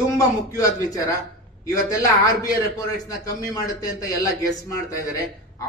ತುಂಬಾ ಮುಖ್ಯವಾದ ವಿಚಾರ. ಇವತ್ತೆಲ್ಲ RBI ರೆಪೋ ರೇಟ್ಸ್ ನ ಕಮ್ಮಿ ಮಾಡುತ್ತೆ ಅಂತ ಎಲ್ಲ ಗೆಸ್ ಮಾಡ್ತಾ ಇದ್ದಾರೆ.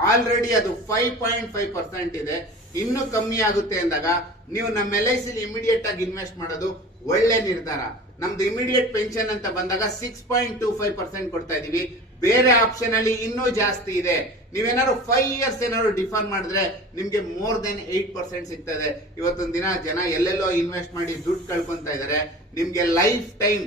ಆಲ್ರೆಡಿ ಅದು 5.5% ಇದೆ. ಇನ್ನು ಕಮ್ಮಿ ಆಗುತ್ತೆ ಅಂದಾಗ ನೀವು ನಮ್ಮ LIC ಇಮಿಡಿಯೇಟ್ ಆಗಿ ಇನ್ವೆಸ್ಟ್ ಮಾಡೋದು ಒಳ್ಳೆ ನಿರ್ಧಾರ. ನಮ್ದು ಇಮಿಡಿಯೇಟ್ ಪೆನ್ಷನ್ ಅಂತ ಬಂದಾಗ 6.25% ಕೊಡ್ತಾ ಇದೀವಿ. ಬೇರೆ ಆಪ್ಷನ್ ಅಲ್ಲಿ ಇನ್ನೂ ಜಾಸ್ತಿ ಇದೆ. ನೀವೇನಾದ್ರು 5 ಇಯರ್ಸ್ ಏನಾದ್ರು ಡಿಫರ್ ಮಾಡಿದ್ರೆ ನಿಮ್ಗೆ ಮೋರ್ ದೆನ್ 8% ಸಿಗ್ತದೆ. ಇವತ್ತೊಂದು ದಿನ ಜನ ಎಲ್ಲೆಲ್ಲೋ ಇನ್ವೆಸ್ಟ್ ಮಾಡಿ ದುಡ್ಡು ಕಳ್ಕೊಂತ ಇದಾರೆ. ನಿಮ್ಗೆ ಲೈಫ್ ಟೈಮ್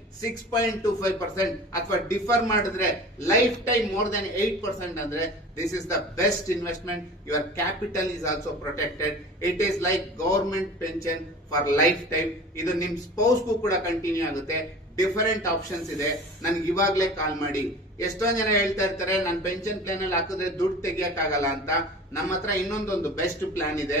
6.25% ಅಥವಾ ಡಿಫರ್ ಮಾಡಿದ್ರೆ ಲೈಫ್ ಟೈಮ್ ಮೋರ್ ದೆನ್ 8% ಅಂದ್ರೆ this is the best investment. Your capital is also protected. It is like government pension for life time. ಇದು ನಿಮ್ ಸ್ಪೌಸ್ಗೂ ಕೂಡ ಕಂಟಿನ್ಯೂ ಆಗುತ್ತೆ. ಡಿಫರೆಂಟ್ ಆಪ್ಷನ್ಸ್ ಇದೆ. ನನ್ಗೆ ಇವಾಗ್ಲೇ ಕಾಲ್ ಮಾಡಿ. ಎಷ್ಟೊಂದ್ ಜನ ಹೇಳ್ತಾ ಇರ್ತಾರೆ ನನ್ನ ಪೆನ್ಷನ್ ಪ್ಲಾನ್ ಅಲ್ಲಿ ಹಾಕಿದ್ರೆ ದುಡ್ಡು ತೆಗಿಯಕ್ ಆಗಲ್ಲ ಅಂತ. ನಮ್ಮ ಹತ್ರ ಇನ್ನೊಂದೊಂದು ಬೆಸ್ಟ್ ಪ್ಲಾನ್ ಇದೆ.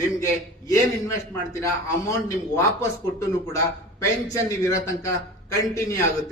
ನಿಮ್ಗೆ ಏನ್ ಇನ್ವೆಸ್ಟ್ ಮಾಡ್ತೀರಾ ಅಮೌಂಟ್ ನಿಮ್ಗೆ ವಾಪಸ್ ಕೊಟ್ಟನು ಕೂಡ ಪೆನ್ಷನ್ ನೀವು ಇರೋ ತನಕ ಕಂಟಿನ್ಯೂ ಆಗುತ್ತೆ.